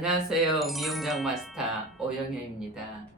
안녕하세요. 미용장 마스터 오영애입니다.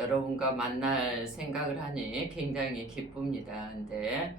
여러분과 만날 생각을 하니 굉장히 기쁩니다. 근데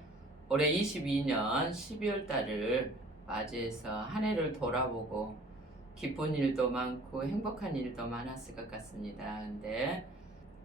올해 22년 12월 달을 맞이해서 한 해를 돌아보고 기쁜 일도 많고 행복한 일도 많았을 것 같습니다. 근데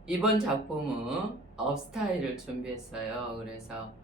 이번 작품은 업스타일을 준비했어요. 그래서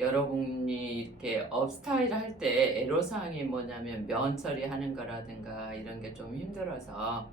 여러분이 이렇게 업스타일 할 때 애로사항이 뭐냐면 면 처리하는 거라든가 이런 게 좀 힘들어서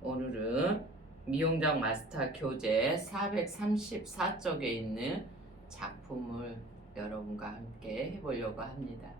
오늘은 미용장 마스터 교재 434쪽에 있는 작품을 여러분과 함께 해보려고 합니다.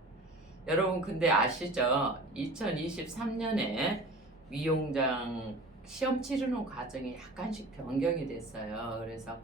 여러분 근데 아시죠? 2023년에 미용장 시험 치르는 과정이 약간씩 변경이 됐어요. 그래서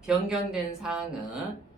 변경된 사항은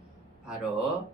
바로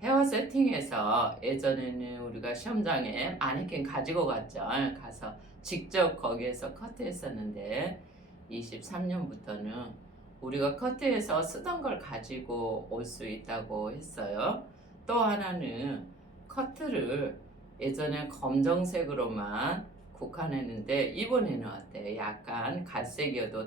헤어 세팅에서 예전에는 우리가 시험장에 마네킹 가지고 갔죠. 가서 직접 거기에서 커트했었는데 23년부터는 우리가 커트해서 쓰던 걸 가지고 올 수 있다고 했어요. 또 하나는 커트를 예전에 검정색으로만 국한했는데 이번에는 어때? 약간 갈색이어도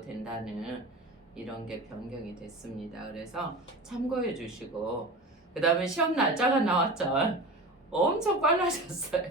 된다는 이런 게 변경이 됐습니다. 그래서 참고해 주시고 그 다음에 시험 날짜가 나왔죠. 엄청 빨라졌어요.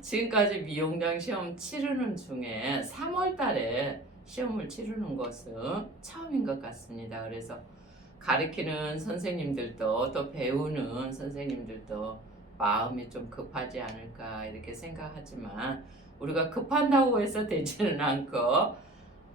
지금까지 미용장 시험 치르는 중에 3월 달에 시험을 치르는 것은 처음인 것 같습니다. 그래서 가르치는 선생님들도 또 배우는 선생님들도 마음이 좀 급하지 않을까 이렇게 생각하지만 우리가 급한다고 해서 되지는 않고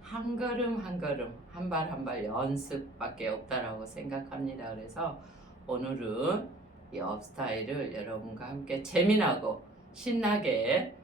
한 걸음 한 걸음 한 발 한 발 연습밖에 없다라고 생각합니다. 그래서 오늘은 이 업스타일을 여러분과 함께 재미나고 신나게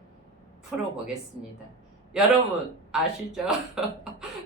풀어보겠습니다. 여러분 아시죠?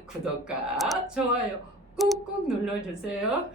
구독과 좋아요 꾹꾹 눌러주세요.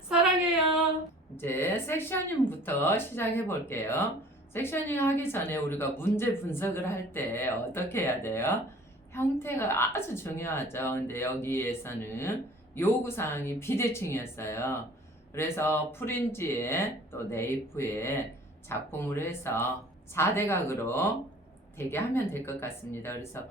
사랑해요. 이제 섹셔닝부터 시작해 볼게요. 섹셔닝 하기 전에 우리가 문제 분석을 할 때 어떻게 해야 돼요? 형태가 아주 중요하죠. 근데 여기에서는 요구사항이 비대칭이었어요. 그래서 프린지에 또 네이프에 작품을 해서 4대각으로 되게 하면 될 것 같습니다. 그래서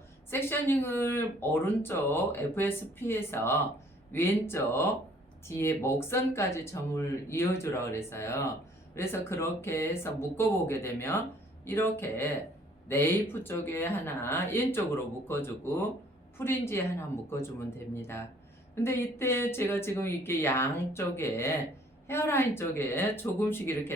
섹셔닝을 오른쪽 FSP에서 왼쪽 뒤에 목선까지 점을 이어주라 그랬어요. 그래서 그렇게 해서 묶어보게 되면 이렇게 네이프 쪽에 하나 왼쪽으로 묶어주고 프린지에 하나 묶어주면 됩니다. 근데 이때 제가 지금 이렇게 양쪽에 헤어라인 쪽에 조금씩 이렇게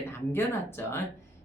남겨놨죠.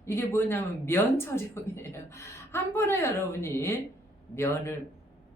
이게 뭐냐면 면 처리용이에요. 한 번에 여러분이 면을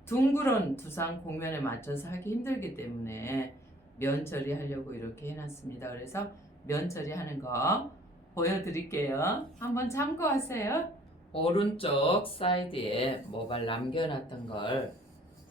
둥그런 두상 곡면에 맞춰서 하기 힘들기 때문에 면 처리하려고 이렇게 해놨습니다. 그래서 면 처리하는 거 보여드릴게요. 한번 참고하세요. 오른쪽 사이드에 모발 남겨놨던 걸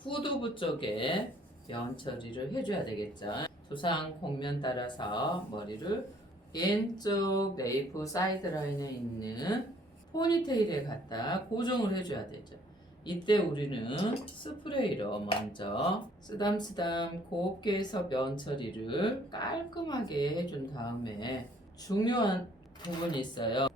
후두부 쪽에 면 처리를 해줘야 되겠죠. 두상 곡면 따라서 머리를 왼쪽 네이프 사이드 라인에 있는 포니테일에 갖다 고정을 해줘야 되죠. 이때 우리는 스프레이로 먼저 쓰담쓰담 곱게 해서 면 처리를 깔끔하게 해준 다음에 중요한 부분이 있어요.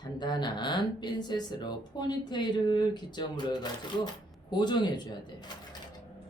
단단한 핀셋으로 포니테일을 기점으로 해가지고 고정해줘야 돼요.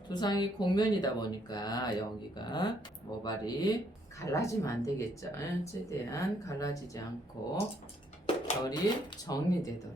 두상이 곡면이다 보니까 여기가 모발이 갈라지면 안 되겠죠. 최대한 갈라지지 않고 결이 정리되도록.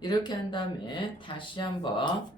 이렇게 한 다음에 다시 한번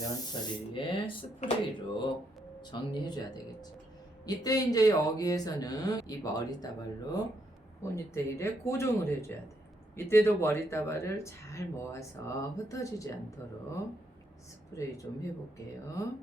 면 처리에 스프레이로 정리해줘야 되겠죠. 이때 이제 여기에서는 이 머리다발로 포니테일에 고정을 해줘야 돼요. 이때도 머리다발을 잘 모아서 흩어지지 않도록 스프레이 좀 해볼게요.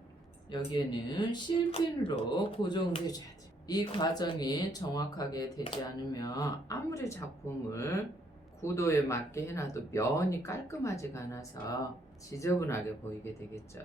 여기에는 실핀으로 고정을 해줘야 돼요. 이 과정이 정확하게 되지 않으면 아무리 작품을 구도에 맞게 해놔도 면이 깔끔하지가 않아서 지저분하게 보이게 되겠죠.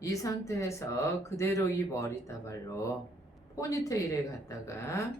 이 상태에서 그대로 이 머리다발로 포니테일에 갖다가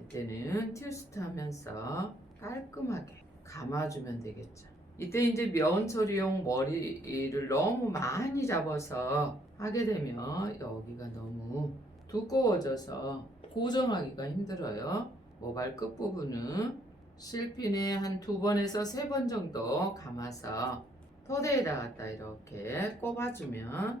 이때는 트위스트 하면서 깔끔하게 감아주면 되겠죠. 이때 이제 면 처리용 머리를 너무 많이 잡아서 하게 되면 여기가 너무 두꺼워져서 고정하기가 힘들어요. 모발 끝부분은 실핀에 한 2번에서 3번 정도 감아서 토대에다 갖다 이렇게 꼽아주면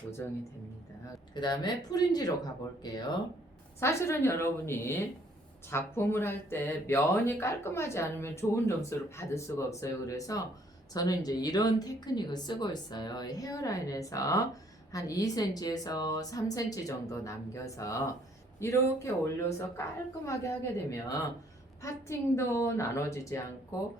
고정이 됩니다. 그 다음에 프린지로 가볼게요. 사실은 여러분이 작품을 할 때 면이 깔끔하지 않으면 좋은 점수를 받을 수가 없어요. 그래서 저는 이제 이런 테크닉을 쓰고 있어요. 헤어라인에서 한 2cm에서 3cm 정도 남겨서 이렇게 올려서 깔끔하게 하게 되면 파팅도 나눠지지 않고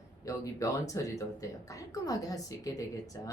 여기 면 처리도 돼요. 깔끔하게 할 수 있게 되겠죠.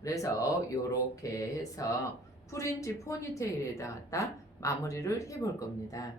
그래서 이렇게 해서 프린지 포니테일에다 갖다 마무리를 해볼 겁니다.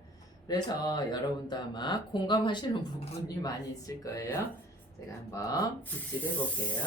그래서 여러분도 아마 공감하시는 부분이 많이 있을 거예요. 제가 한번 빗질 해볼게요.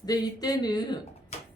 근데 이때는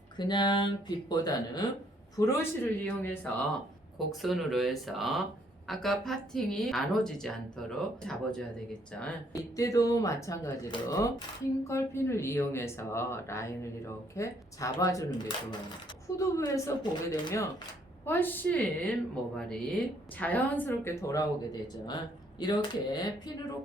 그냥 빗보다는 브러쉬를 이용해서 곡선으로 해서 아까 파팅이 나눠지지 않도록 잡아줘야 되겠죠. 이때도 마찬가지로 핑컬핀을 이용해서 라인을 이렇게 잡아주는 게 좋아요. 후두부에서 보게 되면 훨씬 모발이 자연스럽게 돌아오게 되죠. 이렇게 핀으로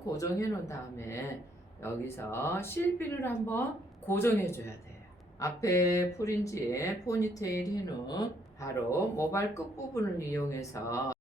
고정해 놓은 다음에 여기서 실핀을 한번 고정해 줘야 돼요. 앞에 프린지에 포니테일 해놓은 바로 모발 끝부분을 이용해서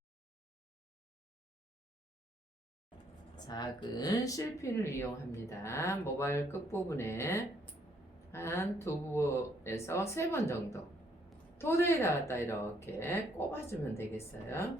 작은 실핀을 이용합니다. 모발 끝부분에 한 2번에서 3번 정도 토대에다 갖다 이렇게 꼽아주면 되겠어요.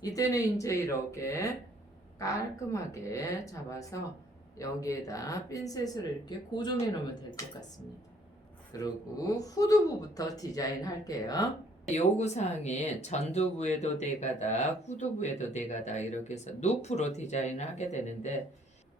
이때는 이제 이렇게 깔끔하게 잡아서 여기에다 핀셋을 이렇게 고정해 놓으면 될 것 같습니다. 그리고 후두부부터 디자인 할게요. 요구사항이 전두부에도 4가닥, 후두부에도 4가닥 이렇게 해서 누프로 디자인을 하게 되는데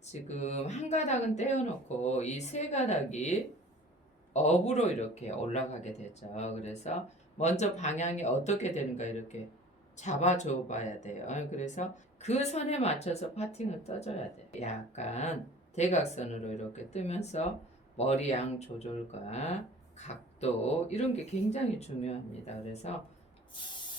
지금 한 가닥은 떼어놓고 이 3가닥이 업으로 이렇게 올라가게 되죠. 그래서 먼저 방향이 어떻게 되는가 이렇게 잡아줘 봐야 돼요. 그래서 그 선에 맞춰서 파팅을 떠줘야 돼. 약간 대각선으로 이렇게 뜨면서 머리 양 조절과 각도 이런 게 굉장히 중요합니다. 그래서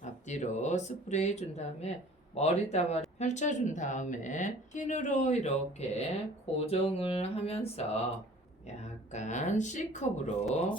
앞뒤로 스프레이 준 다음에 머리다발 펼쳐준 다음에 핀으로 이렇게 고정을 하면서 약간 C컵으로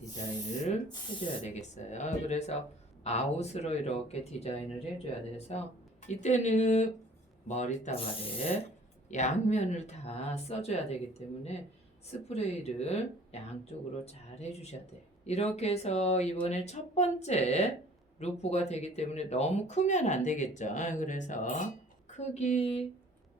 디자인을 해줘야 되겠어요. 그래서 아웃으로 이렇게 디자인을 해줘야 돼서 이때는 머리다발에 양면을 다 써줘야 되기 때문에 스프레이를 양쪽으로 잘 해주셔야 돼요. 이렇게 해서 이번에 첫 번째 루프가 되기 때문에 너무 크면 안 되겠죠. 그래서 크기,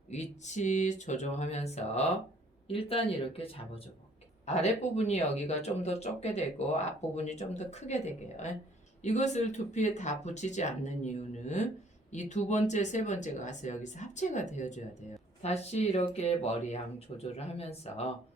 위치 조정하면서 일단 이렇게 잡아줘 볼게요. 아랫부분이 여기가 좀 더 좁게 되고 앞부분이 좀 더 크게 되게요. 이것을 두피에 다 붙이지 않는 이유는 이 2번째, 3번째가 가서 여기서 합체가 되어줘야 돼요. 다시 이렇게 머리 양 조절을 하면서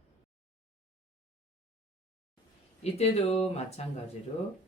이때도 마찬가지로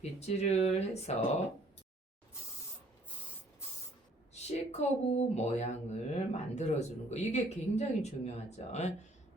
빗질을 해서 C커브 모양을 만들어주는 거 이게 굉장히 중요하죠.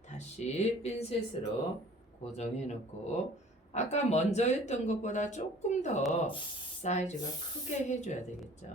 다시 핀셋으로 고정해 놓고 아까 먼저 했던 것보다 조금 더 사이즈가 크게 해줘야 되겠죠.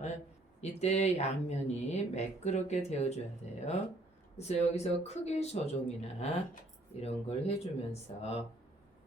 이때 양면이 매끄럽게 되어줘야 돼요. 그래서 여기서 크기 조정이나 이런 걸 해주면서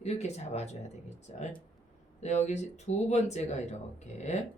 이렇게 잡아줘야 되겠죠. 여기 2번째가 이렇게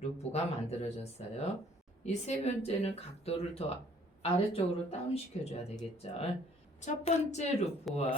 루프가 만들어졌어요. 이 3번째는 각도를 더 아래쪽으로 다운 시켜줘야 되겠죠. 첫 번째 루프와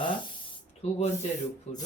2번째 루프를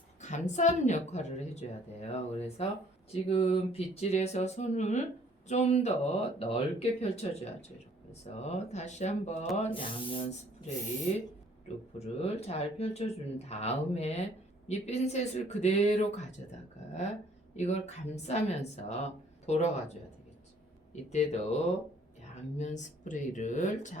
감싸는 역할을 해줘야 돼요. 그래서 지금 빗질에서 손을 좀 더 넓게 펼쳐줘야죠. 그래서 다시 한번 양면 스프레이 루프를 잘 펼쳐준 다음에 이 핀셋을 그대로 가져다가 이걸 감싸면서 돌아가줘야 되겠죠. 이때도 양면 스프레이를 잘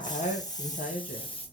분사해줘야 돼요.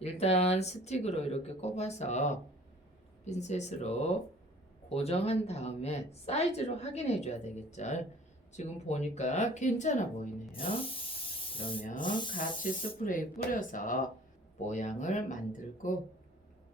일단 스틱으로 이렇게 꼽아서 핀셋으로 고정한 다음에 사이즈로 확인해 줘야 되겠죠. 지금 보니까 괜찮아 보이네요. 그러면 같이 스프레이 뿌려서 모양을 만들고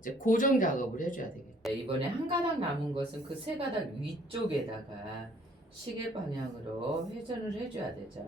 이제 고정 작업을 해줘야 되겠다. 이번에 한 가닥 남은 것은 그 세 가닥 위쪽에다가 시계 방향으로 회전을 해줘야 되죠.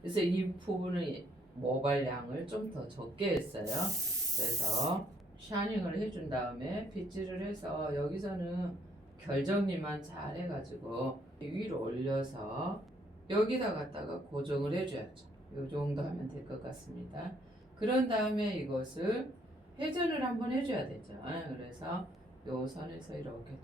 그래서 이 부분은 모발 양을 좀 더 적게 했어요. 그래서 샤닝을 해준 다음에 빗질을 해서 여기서는 결정리만 잘 해가지고 위로 올려서 여기다 갖다가 고정을 해줘야죠. 이 정도 하면 될 것 같습니다. 그런 다음에 이것을 회전을 한번 해줘야 되죠. 그래서 요 선에서 이렇게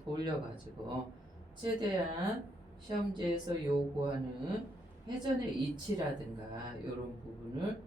돌려가지고 최대한 시험지에서 요구하는 회전의 위치라든가 이런 부분을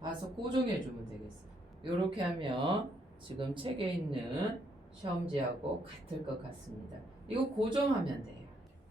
봐서 고정해 주면 되겠어요. 이렇게 하면 지금 책에 있는 시험지하고 같을 것 같습니다. 이거 고정하면 돼요.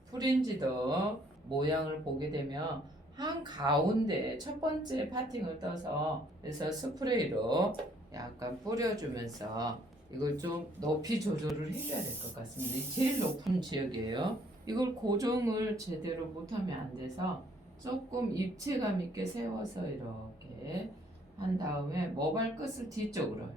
프린지도 모양을 보게 되면 한 가운데 첫 번째 파팅을 떠서 그래서 스프레이로 약간 뿌려주면서 이걸 좀 높이 조절을 해줘야 될 것 같습니다. 이 제일 높은 지역이에요. 이걸 고정을 제대로 못하면 안 돼서 조금 입체감 있게 세워서 이렇게 한 다음에 모발 끝을 뒤쪽으로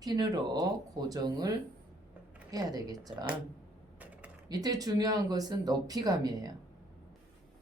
핀으로 고정을 해야 되겠죠. 이때 중요한 것은 높이감이에요.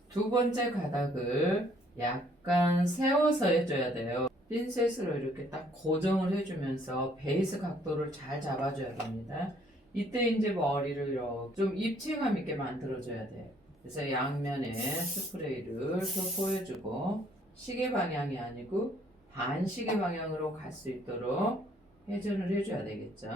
두 번째 가닥을 약간 세워서 해줘야 돼요. 핀셋으로 이렇게 딱 고정을 해주면서 베이스 각도를 잘 잡아줘야 됩니다. 이때 이제 머리를 이렇게 좀 입체감 있게 만들어줘야 돼요. 그래서 양면에 스프레이를 도포해주고 시계 방향이 아니고 반시계 방향으로 갈 수 있도록 회전을 해줘야 되겠죠.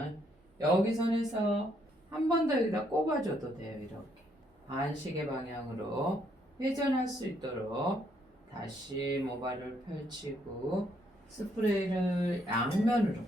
여기 선에서 한 번 더 여기다 꼽아줘도 돼요. 이렇게 반시계 방향으로 회전할 수 있도록 다시 모발을 펼치고 스프레이를 양면으로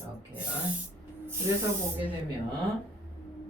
이렇게요. 그래서 보게 되면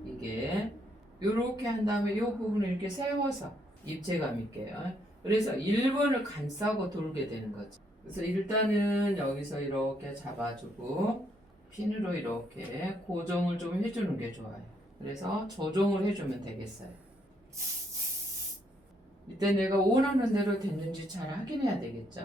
이게 이렇게 한 다음에 이 부분을 이렇게 세워서 입체감 있게요. 그래서 1번을 감싸고 돌게 되는 거죠. 그래서 일단은 여기서 이렇게 잡아주고 핀으로 이렇게 고정을 좀 해주는 게 좋아요. 그래서 조정을 해주면 되겠어요. 이때 내가 원하는 대로 됐는지 잘 확인해야 되겠죠.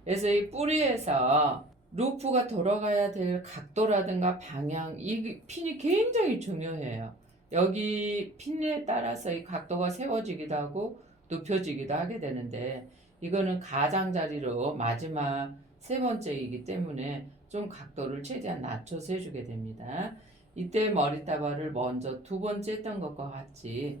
그래서 이 뿌리에서 루프가 돌아가야 될 각도라든가 방향, 이 핀이 굉장히 중요해요. 여기 핀에 따라서 이 각도가 세워지기도 하고 눕혀지기도 하게 되는데 이거는 가장자리로 마지막 세 번째이기 때문에 좀 각도를 최대한 낮춰서 해주게 됩니다. 이때 머리따발을 먼저 두 번째 했던 것과 같이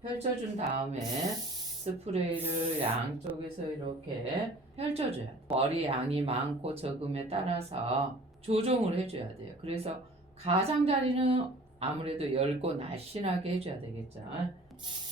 펼쳐준 다음에 스프레이를 양쪽에서 이렇게 펼쳐줘야 돼요. 머리 양이 많고 적음에 따라서 조정을 해줘야 돼요. 그래서 가장자리는 아무래도 얇고 날씬하게 해줘야 되겠죠.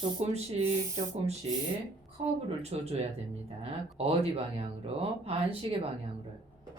조금씩 커브를 줘줘야 됩니다. 어디 방향으로? 반시계 방향으로.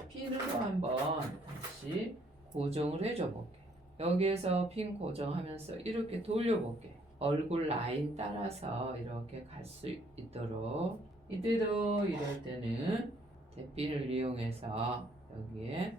핀으로 한번 다시 고정을 해줘 볼게요. 여기에서 핀 고정하면서 이렇게 돌려볼게요. 얼굴 라인 따라서 이렇게 갈 수 있도록. 이때도 이럴 때는 대핀을 이용해서 여기에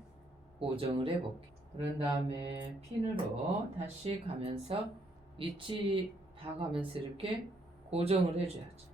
고정을 해볼게요. 그런 다음에 핀으로 다시 가면서 위치 봐가면서 이렇게 고정을 해줘야죠.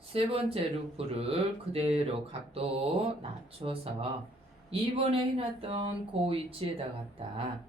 세 번째 루프를 그대로 각도 낮춰서 2번에 해놨던 그 위치에다 갖다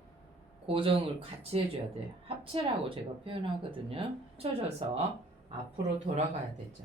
고정을 같이 해줘야 돼요. 합체라고 제가 표현하거든요. 쳐져서 앞으로 돌아가야 되죠.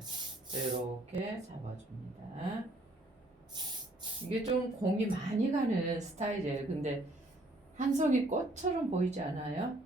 이렇게 잡아줍니다. 이게 좀 공이 많이 가는 스타일이에요. 근데 한 송이 꽃처럼 보이지 않아요?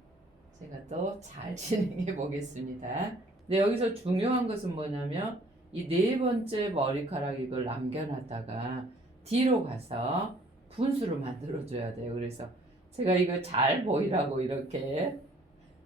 제가 또 잘 진행해 보겠습니다. 근데 여기서 중요한 것은 뭐냐면 이 네 번째 머리카락 이걸 남겨놨다가 뒤로 가서 분수를 만들어 줘야 돼요. 그래서 제가 이거 잘 보이라고 이렇게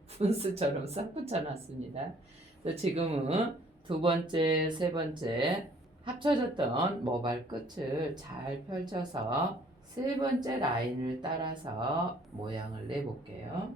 분수처럼 싹 붙여놨습니다. 그래서 지금은 두 번째, 세 번째 합쳐졌던 모발 끝을 잘 펼쳐서 세 번째 라인을 따라서 모양을 내볼게요.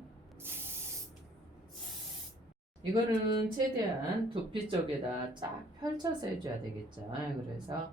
이거는 최대한 두피 쪽에다 쫙 펼쳐서 해줘야 되겠죠. 그래서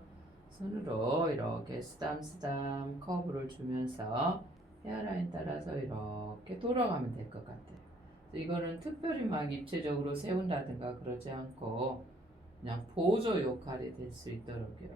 손으로 이렇게 쓰담쓰담 커브를 주면서 헤어라인 따라서 이렇게 돌아가면 될 것 같아요. 이거는 특별히 막 입체적으로 세운다든가 그러지 않고 그냥 보조 역할이 될 수 있도록요.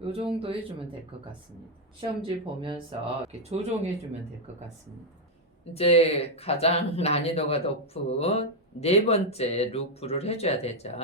이 정도 해주면 될 것 같습니다. 시험지 보면서 이렇게 조정해주면 될 것 같습니다. 이제 가장 난이도가 높은 네 번째 루프를 해줘야 되죠.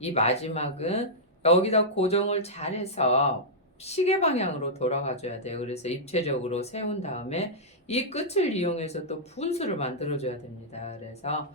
이 마지막은 여기다 고정을 잘해서 시계 방향으로 돌아가 줘야 돼요. 그래서 입체적으로 세운 다음에 이 끝을 이용해서 또 분수를 만들어 줘야 됩니다. 그래서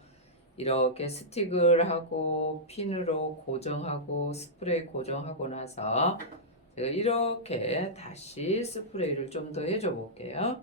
이렇게 스틱을 하고 핀으로 고정하고 스프레이 고정하고 나서 제가 이렇게 다시 스프레이를 좀 더 해줘 볼게요.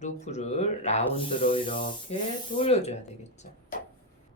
루프를 라운드로 이렇게 돌려줘야 되겠죠.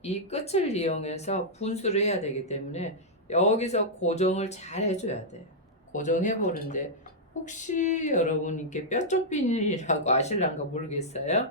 이 끝을 이용해서 분수를 해야 되기 때문에 여기서 고정을 잘 해줘야 돼요. 고정해 보는데 혹시 여러분께 뼈쪽 비닐이라고 아실란가 모르겠어요.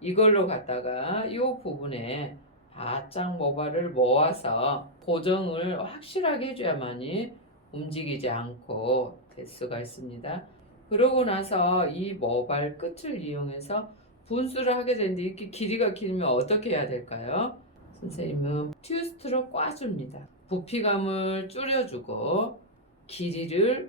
이걸로 갖다가 이 부분에 바짝 모발을 모아서 고정을 확실하게 해줘야만이 움직이지 않고 될 수가 있습니다. 그러고 나서 이 모발 끝을 이용해서 분수를 하게 되는데 이렇게 길이가 길면 어떻게 해야 될까요? 선생님은 튜스트로 꽈줍니다. 부피감을 줄여주고 길이를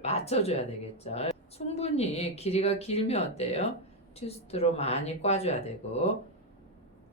맞춰줘야 되겠죠. 충분히 길이가 길면 어때요? 튜스트로 많이 꽈줘야 되고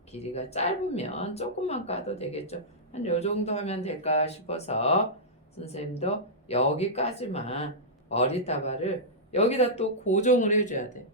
길이가 짧으면 조금만 까도 되겠죠. 한 요 정도 하면 될까 싶어서 선생님도 여기까지만 머리다발을 여기다 또 고정을 해줘야 돼요.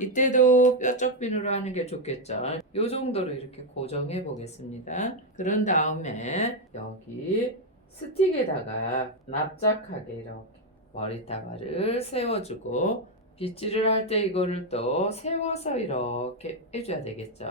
이때도 뼈쪽 비누로 하는 게 좋겠죠. 요 정도로 이렇게 고정해 보겠습니다. 그런 다음에 여기 스틱에다가 납작하게 이렇게 머리다발을 세워주고 빗질을 할 때 이거를 또 세워서 이렇게 해줘야 되겠죠.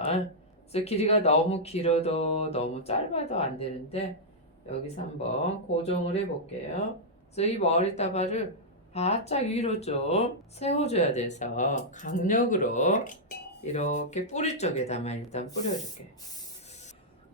그래서 길이가 너무 길어도 너무 짧아도 안 되는데 여기서 한번 고정을 해 볼게요. 그래서 이 머리다발을 바짝 위로 좀 세워줘야 돼서 강력으로 이렇게 뿌리 쪽에다만 일단 뿌려줄게.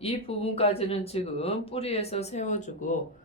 이 부분까지는 지금 뿌리에서 세워주고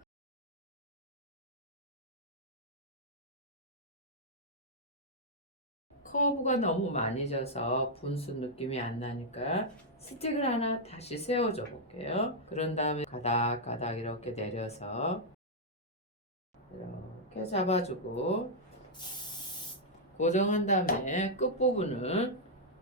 커브가 너무 많이 져서 분수 느낌이 안 나니까 스틱을 하나 다시 세워줘 볼게요. 그런 다음에 가닥가닥 이렇게 내려서 이렇게 잡아주고 고정한 다음에 끝부분은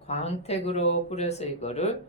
광택으로 뿌려서 이거를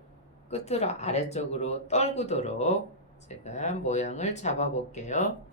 끝으로 아래쪽으로 떨구도록 제가 모양을 잡아 볼게요.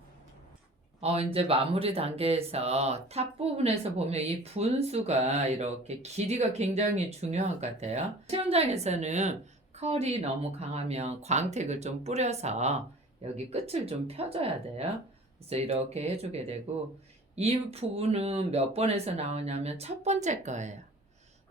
이제 마무리 단계에서 탑 부분에서 보면 이 분수가 이렇게 길이가 굉장히 중요한 것 같아요. 시험장에서는 컬이 너무 강하면 광택을 좀 뿌려서 여기 끝을 좀 펴줘야 돼요. 그래서 이렇게 해주게 되고 이 부분은 몇 번에서 나오냐면 첫 번째 거예요.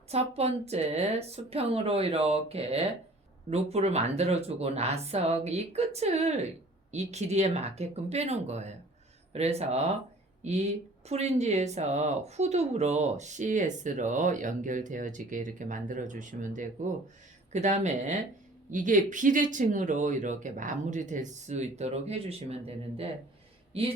첫 번째 수평으로 이렇게 루프를 만들어주고 나서 이 끝을 이 길이에 맞게끔 빼놓은 거예요. 그래서 이 프린지에서 후드부로 CS로 연결되어지게 이렇게 만들어 주시면 되고 그 다음에 이게 비대칭으로 이렇게 마무리될 수 있도록 해주시면 되는데 이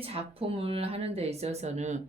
작품을 하는 데 있어서는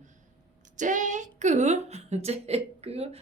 조금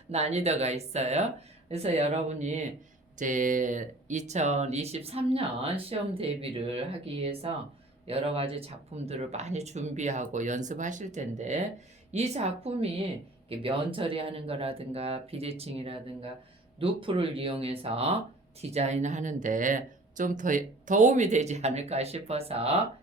난이도가 있어요. 그래서 여러분이 이제 2023년 시험 대비를 하기 위해서 여러 가지 작품들을 많이 준비하고 연습하실 텐데 이 작품이 면 처리하는 거라든가 비대칭이라든가 누프를 이용해서 디자인하는데 좀 더 도움이 되지 않을까 싶어서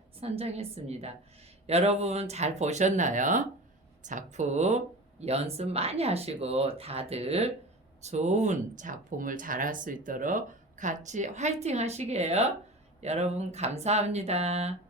선정했습니다. 여러분 잘 보셨나요? 작품 연습 많이 하시고 다들 좋은 작품을 잘할 수 있도록 같이 화이팅 하시게요. 여러분 감사합니다.